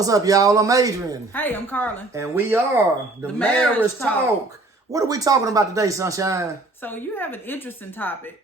What's up, y'all? I'm Adrian. Hey, I'm Carlin. And we are the Marriage Talk. What are we talking about today, Sunshine? So you have an interesting topic.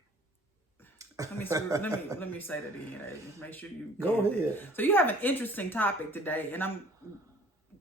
Let me say that again, Adrian. Make sure you go ahead. So you have an interesting topic today, and I'm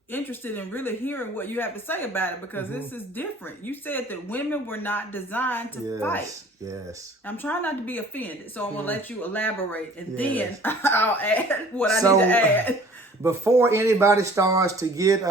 interested in really hearing what you have to say about it because this is different. You said that women were not designed to fight. Yes. I'm trying not to be offended, so I'm gonna let you elaborate, and then I'll add what I need to add. Before anybody starts to get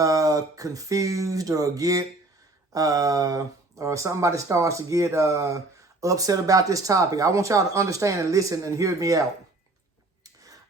confused or get or somebody starts to get upset about this topic, I want y'all to understand and listen and hear me out.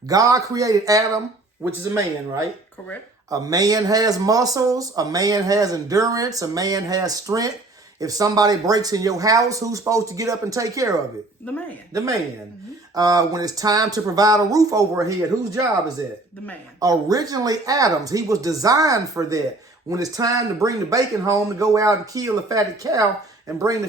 God created Adam, which is a man, right? Correct. A man has muscles, a man has endurance, a man has strength. If somebody breaks in your house, who's supposed to get up and take care of it? The man. The man. When it's time to provide a roof over her head, whose job is that? The man. Originally Adam's. He was designed for that. When it's time to bring the bacon home, to go out and kill a fatted cow and bring the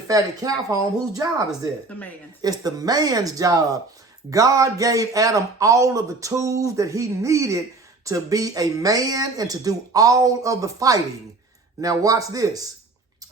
fatted cow home, whose job is that? The man. It's the man's job. God gave Adam all of the tools that he needed to be a man and to do all of the fighting. Now watch this.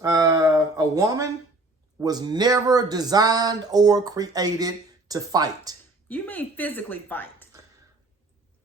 A woman was never designed or created to fight. You mean physically fight?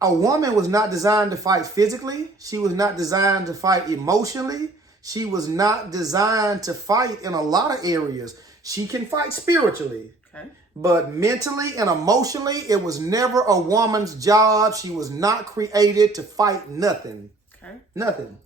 A woman was not designed to fight physically. She was not designed to fight emotionally. She was not designed to fight in a lot of areas. She can fight spiritually. Okay. But mentally and emotionally, it was never a woman's job. She was not created to fight nothing. Okay. Nothing.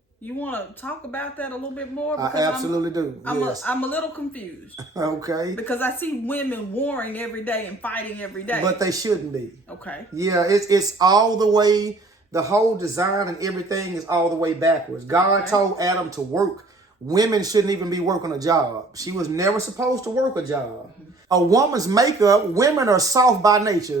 You want to talk about that a little bit more? I absolutely do. Yes. I'm a little confused. Okay. Because I see women warring every day and fighting every day. But they shouldn't be. Okay. Yeah, it's all the way, the whole design and everything is all the way backwards. God told Adam to work. Women shouldn't even be working a job. She was never supposed to work a job. A woman's makeup, women are soft by nature.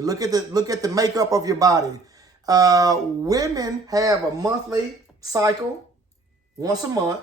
Look at the makeup of your body. Women have a monthly cycle, once a month.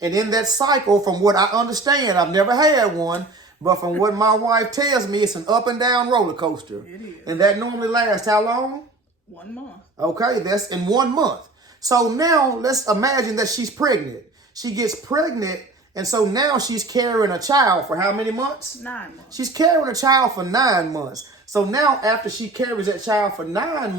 And in that cycle, from what I understand, I've never had one, but from what my wife tells me, it's an up and down roller coaster. It is. And that normally lasts how long? 1 month. Okay, that's in 1 month. So now let's imagine that she's pregnant. She gets pregnant, and so now she's carrying a child for how many months? 9 months. She's carrying a child for 9 months. So now after she carries that child for 9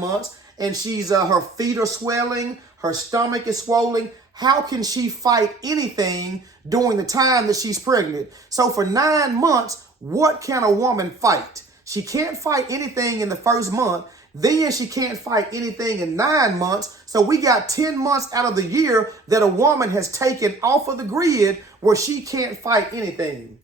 months, and she's her feet are swelling, her stomach is swollen, how can she fight anything during the time that she's pregnant? So for 9 months, what can a woman fight? She can't fight anything in the first month. Then she can't fight anything in 9 months. So we got 10 months out of the year that a woman has taken off of the grid where she can't fight anything.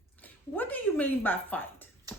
What do you mean by fight?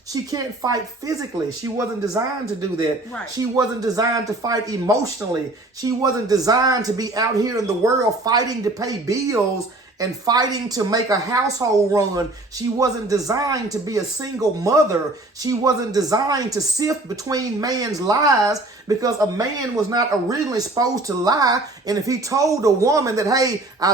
She can't fight physically. She wasn't designed to do that. Right. She wasn't designed to fight emotionally. She wasn't designed to be out here in the world fighting to pay bills and fighting to make a household run. She wasn't designed to be a single mother. She wasn't designed to sift between man's lies, because a man was not originally supposed to lie. And if he told a woman that, hey, I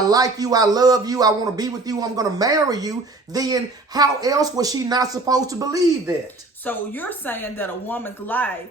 like you, I love you, I want to be with you, I'm going to marry you, then how else was she not supposed to believe that? So you're saying that a woman's life,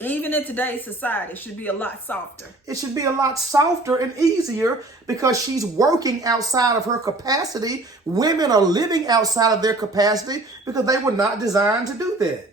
even in today's society, should be a lot softer. It should be a lot softer and easier because she's working outside of her capacity. Women are living outside of their capacity because they were not designed to do that.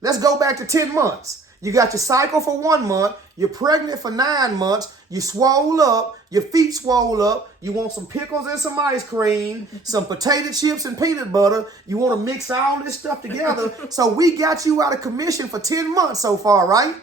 Let's go back to 10 months. You got your cycle for 1 month. You're pregnant for 9 months. You swole up. Your feet swole up. You want some pickles and some ice cream, some potato chips and peanut butter. You want to mix all this stuff together. So we got you out of commission for 10 months so far, right?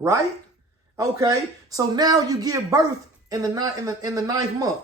Right? Okay. So now you give birth in the 9th month.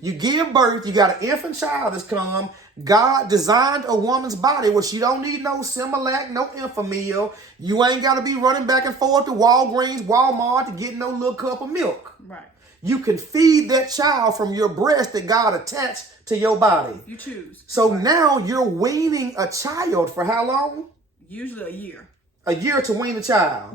You give birth. You got an infant child that's come. God designed a woman's body where she don't need no Similac, no Enfamil. You ain't got to be running back and forth to Walgreens, Walmart to get no little cup of milk. Right. You can feed that child from your breast that God attached to your body. You choose. So now you're weaning a child for how long? Usually a year. A year to wean a child.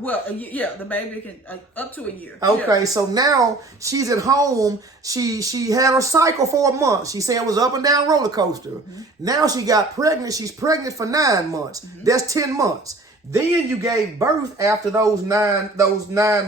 Well, yeah, the baby can up to a year. Okay, Yeah. so now she's at home. She had her cycle for a month. She said it was up and down roller coaster. Now she got pregnant. She's pregnant for 9 months. That's 10 months. Then you gave birth after those nine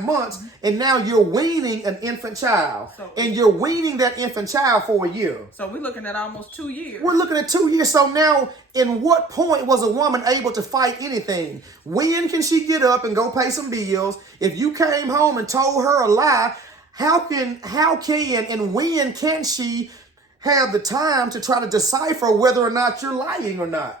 months, and now you're weaning an infant child. And you're weaning that infant child for a year. So we're looking at almost 2 years. We're looking at 2 years. So now, in what point was a woman able to fight anything? When can she get up and go pay some bills? If you came home and told her a lie, how can and when can she have the time to try to decipher whether or not you're lying or not?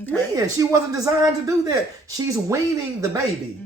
Okay. When? She wasn't designed to do that. She's weaning the baby.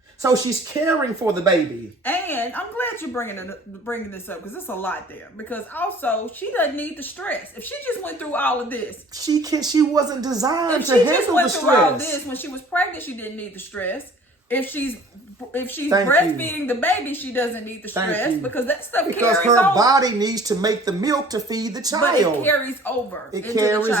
So she's caring for the baby. And I'm glad you're bringing this up, because it's a lot there. Because also, she doesn't need the stress. If she just went through all of this. She wasn't designed to handle the stress. If she just went through all this when she was pregnant, she didn't need the stress. If she's breastfeeding the baby, she doesn't need the stress, because that stuff carries over. Because her body needs to make the milk to feed the child. But it carries over. It carries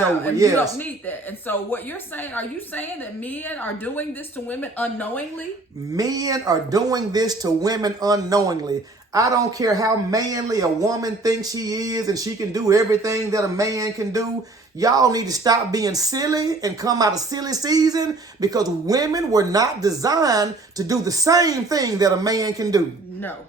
over, and yes. You don't need that. And so what you're saying, are you saying that men are doing this to women unknowingly? Men are doing this to women unknowingly. I don't care how manly a woman thinks she is and she can do everything that a man can do. Y'all need to stop being silly and come out of silly season, because women were not designed to do the same thing that a man can do. No.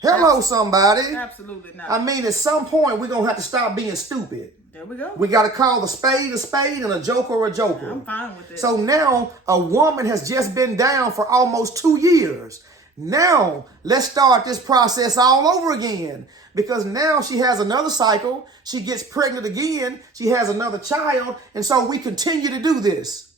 Hello, somebody. Absolutely not. I mean, at some point, we're going to have to stop being stupid. There we go. We got to call the spade a spade and a joker a joker. I'm fine with it. So now a woman has just been down for almost 2 years. Now, let's start this process all over again, because now she has another cycle. She gets pregnant again. She has another child. And so we continue to do this.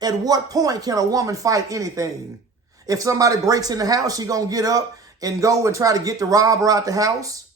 At what point can a woman fight anything? If somebody breaks in the house, she going to get up and go and try to get the robber out the house?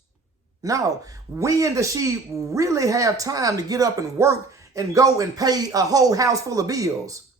No. When does she really have time to get up and work and go and pay a whole house full of bills?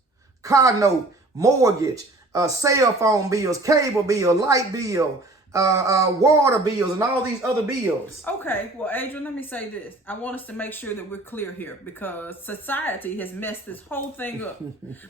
Car note, mortgage, cell phone bills, cable bill, light bill, water bills, and all these other bills. Okay, well, Adrian, let me say this. I want us to make sure that we're clear here, because society has messed this whole thing up.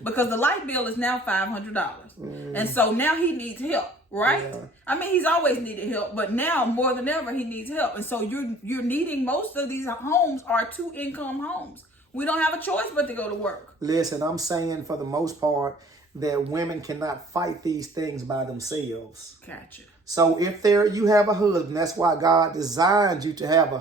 Because the light bill is now $500. And so now he needs help, right? Yeah. I mean, he's always needed help, but now more than ever, he needs help. And so you're needing, most of these homes are 2-income homes. We don't have a choice but to go to work. Listen, I'm saying for the most part that women cannot fight these things by themselves. Gotcha. So if you have a husband, that's why God designed you to have a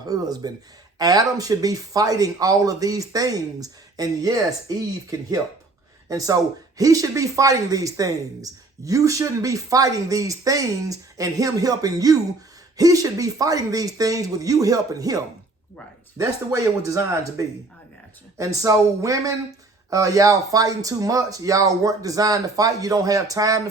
husband. Adam should be fighting all of these things. And yes, Eve can help. And so he should be fighting these things. You shouldn't be fighting these things and him helping you. He should be fighting these things with you helping him. Right. That's the way it was designed to be. I gotcha. And so women, y'all fighting too much. Y'all weren't designed to fight. You don't have time to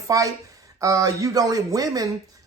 fight.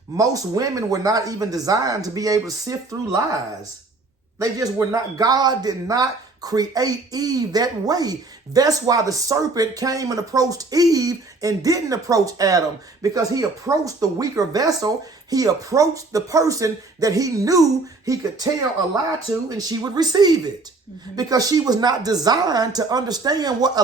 Most women were not even designed to be able to sift through lies. They just were not. God did not create Eve that way. That's why the serpent came and approached Eve and didn't approach Adam, because he approached the weaker vessel. He approached the person that he knew he could tell a lie to and she would receive it. Because she was not designed to understand what a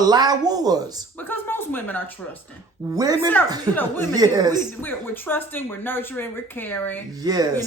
lie was. Because most women are trusting. Women, yes. we're trusting, we're nurturing, we're caring. Yes.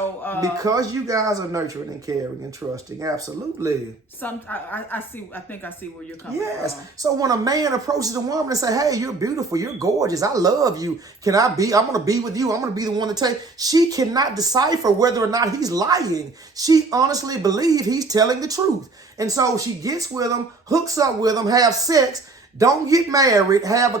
Because you guys are nurturing and caring and trusting. Absolutely. I think I see where you're coming from. Yes. So when a man approaches a woman and say, "Hey, you're beautiful, you're gorgeous, I love you. I'm going to be with you. I'm going to be the one to take." She cannot decipher whether or not he's lying. She honestly believes he's telling the truth. And so she gets with him, hooks up with him, have sex, don't get married, have a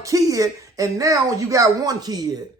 kid, and now you got one kid.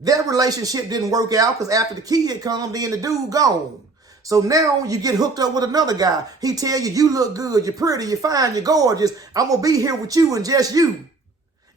That relationship didn't work out, because after the kid comes, then the dude gone. So now you get hooked up with another guy. He tell you, you look good, you're pretty, you're fine, you're gorgeous. I'm going to be here with you and just you.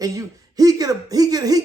And he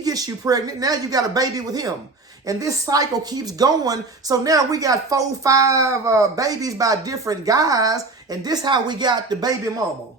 gets you pregnant. Now you got a baby with him. And this cycle keeps going. So now we got 4, 5 babies by different guys. And this how we got the baby mama.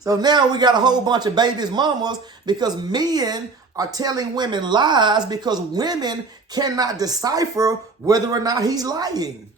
So now we got a whole bunch of babies mamas, because men are telling women lies, because women cannot decipher whether or not he's lying.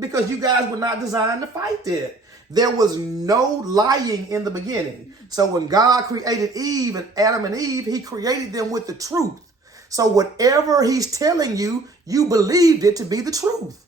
Because you guys were not designed to fight that. There was no lying in the beginning. So when God created Eve and Adam and Eve, he created them with the truth. So whatever he's telling you, you believed it to be the truth.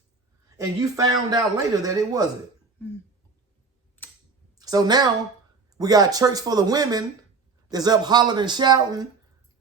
And you found out later that it wasn't. So now we got a church full of women that's up hollering and shouting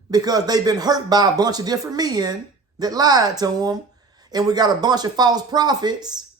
because they've been hurt by a bunch of different men that lied to them. And we got a bunch of false prophets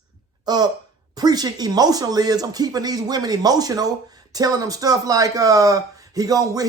preaching emotionalism, keeping these women emotional, telling them stuff like he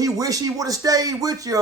wish he would have stayed with you,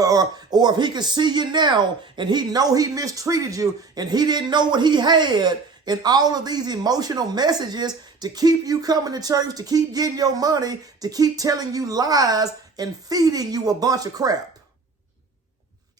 or if he could see you now and he know he mistreated you and he didn't know what he had, and all of these emotional messages to keep you coming to church, to keep getting your money, to keep telling you lies and feeding you a bunch of crap.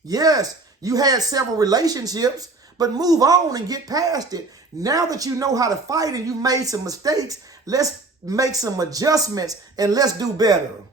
Yes, you had several relationships, but move on and get past it. Now that you know how to fight and you made some mistakes, let's make some adjustments and let's do better.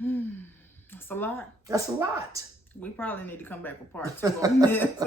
That's a lot. That's a lot. We probably need to come back with part 2 on this.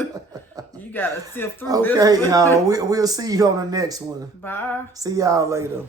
You got to sift through this. Okay, y'all. We'll see you on the next one. Bye. See y'all later.